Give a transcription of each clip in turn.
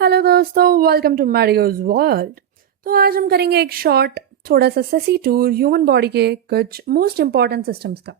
Hello दोस्तों, welcome to मैडियोज world. तो आज हम करेंगे एक शॉर्ट थोड़ा सा ससी टूर ह्यूमन बॉडी के कुछ मोस्ट इंपॉर्टेंट सिस्टम्स का।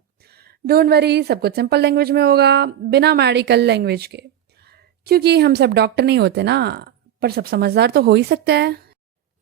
डोंट वरी, सब कुछ सिंपल लैंग्वेज में होगा, बिना मेडिकल लैंग्वेज के, क्योंकि हम सब डॉक्टर नहीं होते ना, पर सब समझदार तो हो ही सकते हैं।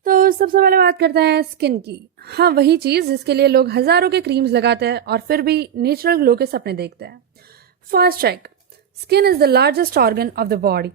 तो सबसे पहले बात करते हैं स्किन की। हाँ, वही चीज़ जिसके लिए लोग हज़ारों के क्रीम्स लगाते हैं और फिर भी नेचुरल ग्लो के सपने देखते हैं। First check, skin is the largest organ of the body.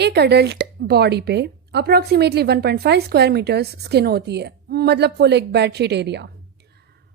एक अडल्ट बॉडी पे अप्रॉक्सीमेटली 1.5 स्क्वायर मीटर्स स्किन होती है, मतलब फुल एक बेडशीट एरिया।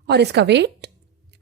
और इसका वेट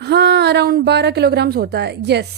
अराउंड 12 किलोग्राम्स होता है। यस,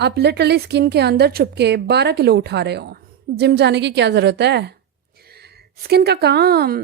आप लिटरली स्किन के अंदर छुप के 12 किलो उठा रहे हो। जिम जाने की क्या ज़रूरत है। स्किन का काम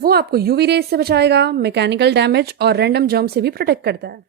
वो आपको यूवी रेज से बचाएगा, मैकेनिकल डैमेज और रैंडम जर्म से भी प्रोटेक्ट करता है।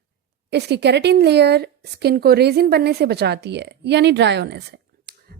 इसकी केराटिन लेयर स्किन को रेजिन बनने से बचाती है, यानी ड्राई होने से।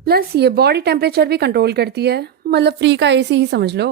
प्लस ये बॉडी टेम्परेचर भी कंट्रोल करती है, मतलब फ्री का एसी ही समझ लो।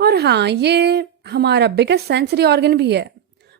और हाँ, ये हमारा बिगेस्ट सेंसरी ऑर्गन भी है,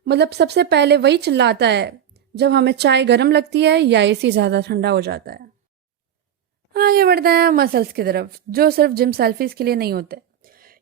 मतलब सबसे पहले वही चिल्लाता है जब हमें चाय गर्म लगती है या एसी ज़्यादा ठंडा हो जाता है। आगे बढ़ते हैं मसल्स की तरफ, जो सिर्फ जिम सेल्फीज के लिए नहीं होते।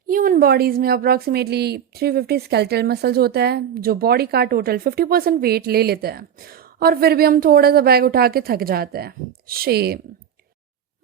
ह्यूमन बॉडीज में अप्रॉक्सीमेटली 350 स्केलेटल मसल्स होता है, जो बॉडी का टोटल 50% वेट ले लेते हैं, और फिर भी हम थोड़ा सा बैग उठा के थक जाते हैं। शेम।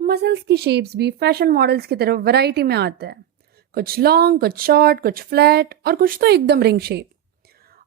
मसल्स की शेप्स भी फैशन मॉडल्स की तरफ वैरायटी में आता है, कुछ लॉन्ग, कुछ शॉर्ट, कुछ फ्लैट और कुछ तो एकदम रिंग शेप।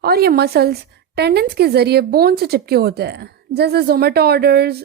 और ये मसल्स टेंडन्स के जरिए बोन से चिपके होते हैं, जैसे जोमेटो ऑर्डर्स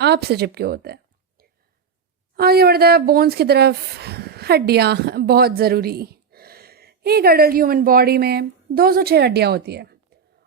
आप से चिपके होते हैं। आगे बढ़ता है बोन्स की तरफ। हड्डियाँ बहुत ज़रूरी। एक अडल्ट ह्यूमन बॉडी में 206 हड्डियाँ होती है,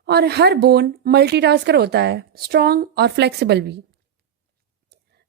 और हर बोन मल्टीटास्कर होता है, स्ट्रॉन्ग और फ्लेक्सिबल भी।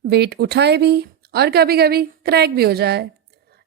वेट उठाए भी और कभी कभी क्रैक भी हो जाए।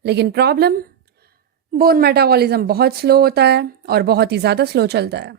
लेकिन प्रॉब्लम, बोन मेटाबॉलिज्म बहुत स्लो होता है और बहुत ही ज़्यादा स्लो चलता है।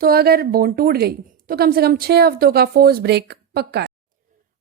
तो अगर बोन टूट गई तो कम से कम 6 हफ्तों का फोर्स ब्रेक पक्का है।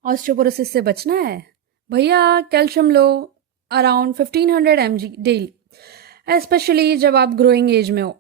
ऑस्टियोपोरोसिस से बचना है भैया, कैल्शियम लो अराउंड 1500 mg डेली, स्पेशली जब आप ग्रोइंग एज में हो,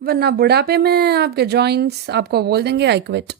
वरना बुढ़ापे में आपके जॉइंट्स आपको बोल देंगे आई क्विट।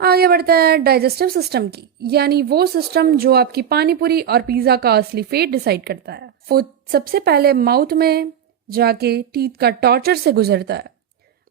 आगे बढ़ता है डाइजेस्टिव सिस्टम की, यानी वो सिस्टम जो आपकी पानीपुरी और पिज़्ज़ा का असली फेट डिसाइड करता है। फूड सबसे पहले माउथ में जाके टीथ का टॉर्चर से गुजरता है,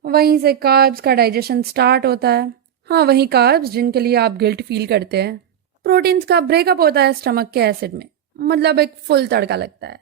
वहीं से कार्ब्स का डाइजेशन स्टार्ट होता है। हाँ, वही कार्ब्स जिनके लिए आप गिल्ट फील करते हैं। प्रोटीन्स का ब्रेकअप होता है स्टमक के एसिड में, मतलब एक फुल तड़का लगता है।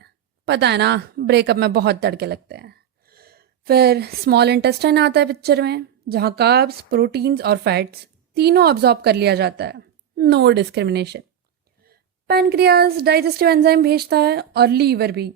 पता है ना, ब्रेकअप में बहुत तड़के लगते हैं। फिर स्मॉल इंटेस्टाइन आता है पिक्चर में, जहाँ कार्ब्स, प्रोटीन्स और फैट्स तीनों ऑब्जॉर्ब कर लिया जाता है, no discrimination. Pancreas digestive enzyme भेजता है और लीवर भी,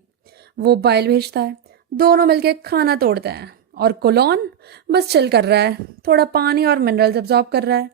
वो बाइल भेजता है। दोनों मिलके खाना तोड़ते हैं। और कोलोन बस चिल कर रहा है, थोड़ा पानी और मिनरल्स अब्जॉर्ब कर रहा है,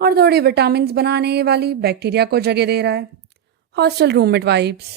और थोड़ी विटामिन बनाने वाली बैक्टीरिया को जगह दे रहा है। Hostel roommate vibes.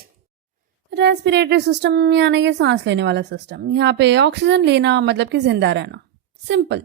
Respiratory system यानी कि सांस लेने वाला सिस्टम, यहाँ पे ऑक्सीजन लेना मतलब कि जिंदा रहना। सिंपल,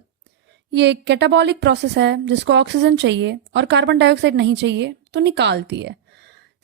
ये एक कैटाबॉलिक प्रोसेस है जिसको ऑक्सीजन चाहिए और कार्बन डाइऑक्साइड नहीं चाहिए तो निकालती है।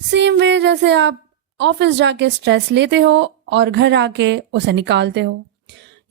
सेम वे जैसे आप ऑफिस जाके स्ट्रेस लेते हो और घर आके उसे निकालते हो।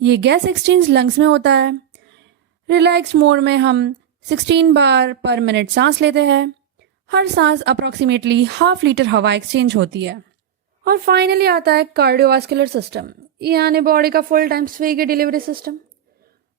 ये गैस एक्सचेंज लंग्स में होता है। रिलैक्स मोड में हम 16 बार पर मिनट सांस लेते हैं। हर सांस अप्रॉक्सीमेटली ½ लीटर हवा एक्सचेंज होती है। और फाइनली आता है कार्डियोवास्कुलर सिस्टम, यानी बॉडी का फुल टाइम स्वेग डिलीवरी सिस्टम।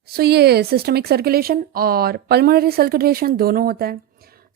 सो ये सिस्टमिक सर्कुलेशन और पल्मोनरी सर्कुलेशन दोनों होता है।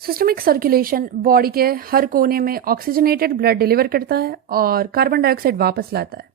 सिस्टमिक सर्कुलेशन बॉडी के हर कोने में ऑक्सीजनेटेड ब्लड डिलीवर करता है और कार्बन डाइऑक्साइड वापस लाता है,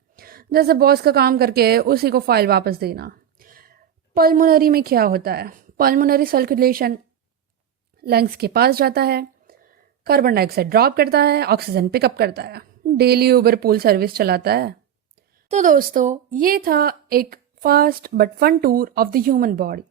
जैसे बॉस का काम करके उसी को फाइल वापस देना। पल्मोनरी में क्या होता है, पल्मोनरी सर्कुलेशन लंग्स के पास जाता है, कार्बन डाइऑक्साइड ड्रॉप करता है, ऑक्सीजन पिकअप करता है, डेली ऊबर पूल सर्विस चलाता है। तो दोस्तों, ये था एक fast but fun tour of the human body.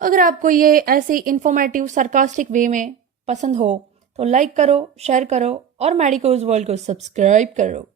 अगर आपको ये ऐसे इंफॉर्मेटिव सरकास्टिक वे में पसंद हो तो लाइक करो, शेयर करो और मेडिकोज वर्ल्ड को सब्सक्राइब करो,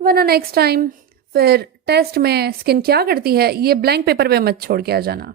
वरना नेक्स्ट टाइम फिर टेस्ट में स्किन क्या करती है ये ब्लैंक पेपर पे मत छोड़ के आ जाना।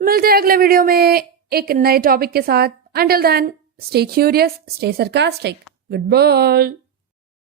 मिलते हैं अगले वीडियो में एक नए टॉपिक के साथ। Until then, stay curious, stay sarcastic, good bye.